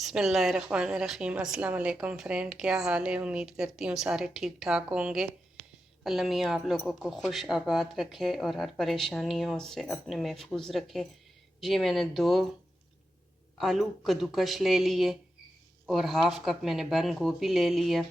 बिस्मिल्लाहिर्रहमानिर्रहीम। अस्सलाम वालेकुम फ्रेंड, क्या हाल है? उम्मीद करती हूँ सारे ठीक ठाक होंगे। अल्लाह मियाँ आप लोगों को खुश आबाद रखे और हर परेशानियों से अपने महफूज रखे। ये मैंने 2 आलू कद्दूकश ले लिए और हाफ़ कप मैंने बंद गोभी ले लिया,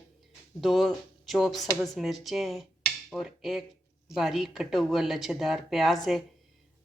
2 चॉप सब्ज़ मिर्चें हैं और 1 बारीक कटा हुआ लच्छेदार प्याज है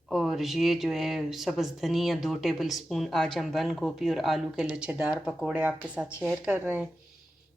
और ये जो है सब्ज़ धनिया 2 टेबल स्पून। आज हम बंद गोभी और आलू के लच्छेदार पकोड़े आपके साथ शेयर कर रहे हैं।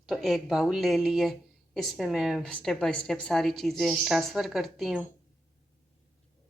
तो एक बाउल ले लिया, इसमें मैं स्टेप बाय स्टेप सारी चीज़ें ट्रांसफ़र करती हूँ।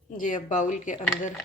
ये अब बाउल के अंदर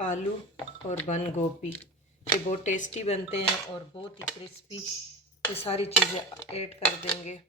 आलू और बंद गोभी, ये बहुत टेस्टी बनते हैं और बहुत ही क्रिस्पी, ये सारी चीज़ें ऐड कर देंगे।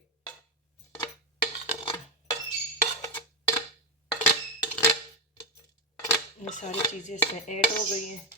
ये सारी चीज़ें इसमें ऐड हो गई हैं।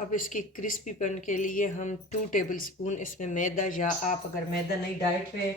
अब इसकी क्रिस्पीपन के लिए हम 2 टेबल स्पून इसमें मैदा, या आप अगर मैदा नहीं डाइट पे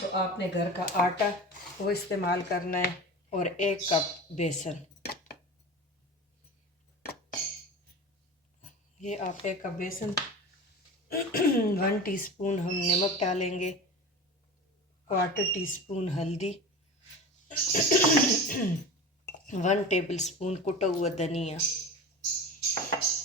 तो आपने घर का आटा वो इस्तेमाल करना है, और 1 कप बेसन। ये आप 1 कप बेसन 1 टीस्पून हम नमक डालेंगे, 1/4 टीस्पून हल्दी, 1 टेबल स्पून कुटा हुआ धनिया।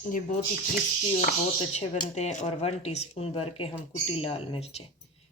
ये बहुत ही क्रिस्पी और बहुत अच्छे बनते हैं। और 1 टीस्पून भर के हम कुटी लाल मिर्चें।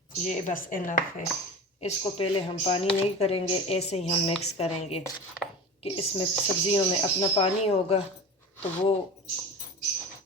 ये बस इनफ है। इसको पहले हम पानी नहीं करेंगे, ऐसे ही हम मिक्स करेंगे कि इसमें सब्जियों में अपना पानी होगा तो वो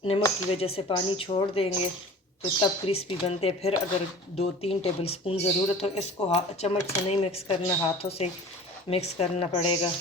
नमक की वजह से पानी छोड़ देंगे तो तब क्रिस्पी बनते हैं। फिर अगर 2-3 टेबल स्पून ज़रूरत हो, इसको चम्मच से नहीं मिक्स करना, हाथों से मिक्स करना पड़ेगा।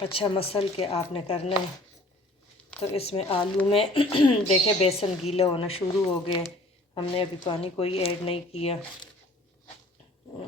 अच्छा मसल के आपने करना है। तो इसमें आलू में देखें बेसन गीला होना शुरू हो गया, हमने अभी पानी कोई ऐड नहीं किया।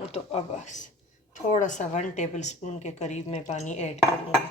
तो अब बस थोड़ा सा 1 टेबल स्पून के करीब में पानी ऐड करूँगी।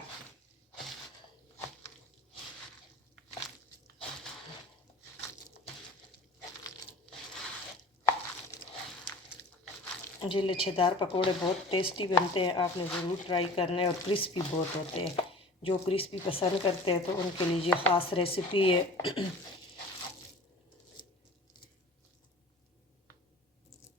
ये लच्छेदार पकोड़े बहुत टेस्टी बनते हैं, आपने ज़रूर ट्राई करना है और क्रिस्पी बहुत होते हैं। जो क्रिस्पी पसंद करते हैं तो उनके लिए ये ख़ास रेसिपी है।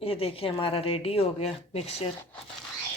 ये देखें हमारा रेडी हो गया मिक्सचर।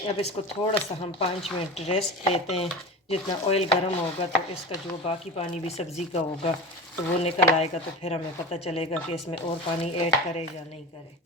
अब इसको थोड़ा सा हम 5 मिनट रेस्ट देते हैं। जितना ऑयल गर्म होगा तो इसका जो बाकी पानी भी सब्ज़ी का होगा तो वो निकल आएगा, तो फिर हमें पता चलेगा कि इसमें और पानी ऐड करें या नहीं करें।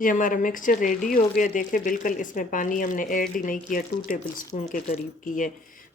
ये हमारा मिक्सचर रेडी हो गया। देखें बिल्कुल इसमें पानी हमने ऐड ही नहीं किया, 2 टेबल स्पून के करीब की है।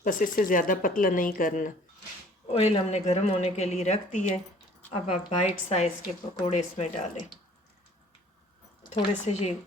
बस इससे ज़्यादा पतला नहीं करना। ऑयल हमने गर्म होने के लिए रख दी है। अब आप बाइट साइज़ के पकोड़े इसमें डालें, थोड़े से ये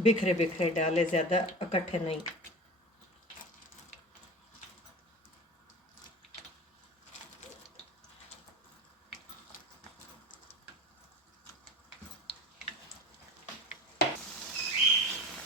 बिखरे बिखरे डालें, ज़्यादा इकट्ठे नहीं।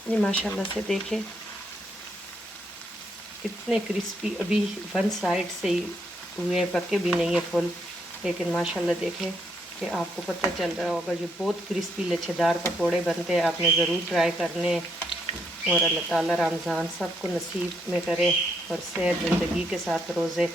ये माशाल्लाह से देखें कितने क्रिस्पी, अभी 1 साइड से ही हुए हैं, पके भी नहीं है फुल, लेकिन माशाल्लाह देखें कि आपको पता चल रहा होगा ये बहुत क्रिस्पी लच्छेदार पकोड़े बनते हैं। आपने ज़रूर ट्राई करने और अल्लाह ताला रमज़ान सबको नसीब में करे और सेहत ज़िंदगी के साथ रोज़े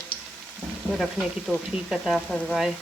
रखने की तौफीक अता फरमाए।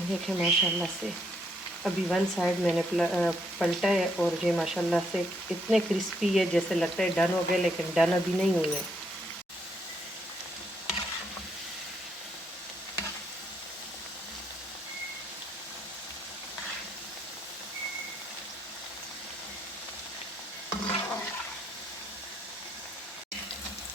देखें माशाल्लाह से अभी 1 साइड मैंने पलटा है और ये माशाल्लाह से इतने क्रिस्पी है जैसे लगता है डन हो गए, लेकिन डन अभी नहीं हुए।